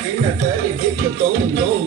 கிண்ண தரி திக்கு தொங் தொங்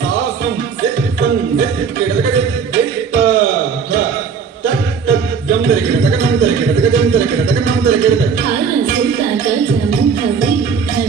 சாசம் தித்தம் திக்கிடதக தித்த தக் தக் ஜம் தரிக்கிடதக நம் தரிக்கிடதக ஜம் தரிக்கிடதக நம் தரிக்கிடதக ஹர சுத்த கஜமுக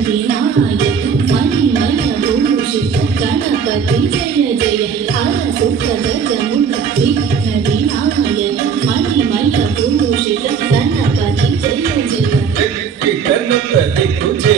விநாயக மணிமய பூஷித ಗಣಪತಿ ಜಯ ಜಯ ಹರ ಸುಖ ಗಜಮುಖ ವಿಘ್ನ ವಿನಾಯಕ ಮಣಿಮಯ ಭೂಷಿತ ಗಣಪತಿ ಜಯ ಜಯ ಗಣಪತಿ ಕುಜೆ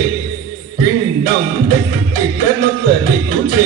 ಪಿಂಡಂ ಗಣಪತಿ ಕುಜೆ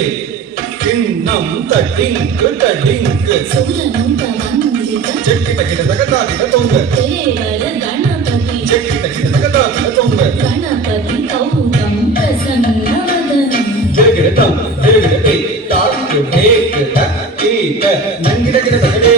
ಪಿಂಡಂ ತಟಿಂಕ್ ತಟಿಂಕ್ ಸುರನುತ ವಂದಿತ ಚೆಕ್ಕಿ ತಕಿಟ ತಗದಾಕಿಟ ತೊಂಗ ದೇವರ ಗಣಪತಿ ಚೆಕ್ಕಿ ತಕಿಟ ತಗದಾಕಿಟ ತೊಂಗ ಗಣಪತಿ ತೌತಂ ಪ್ರಸನ್ನವದನಂ ಗಿಡಗಿಡತಂ ಗಿಡಗಿಡತೆ ತಾಕು ಬೇಕ ತಕ್ಕೀಟ ನಂಗಿಡಗಿಡ ತಗಡೆ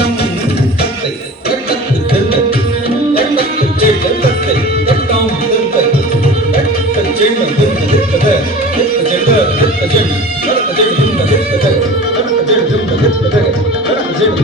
ನಂ ತತ್ತೈ ತತ್ತತ್ತು ತತ್ತತ್ತು ತತ್ತತ್ತು ಚೇಟ ತತ್ತೈ ತತ್ತಾಂ ತತ್ತೈ ತತ್ತ ಚೇಟ ದುಂದ ದಿತ್ತದ ದಿತ್ತ ಚೇಟ ದಿತ್ತ ಚೇಟ ತತ್ತ ಚೇಟ ದುಂದ ದಿತ್ತದ ತತ್ತ ಚೇಟ ದುಂದ ದಿತ್ತದ ತತ್ತ ಚೇಟ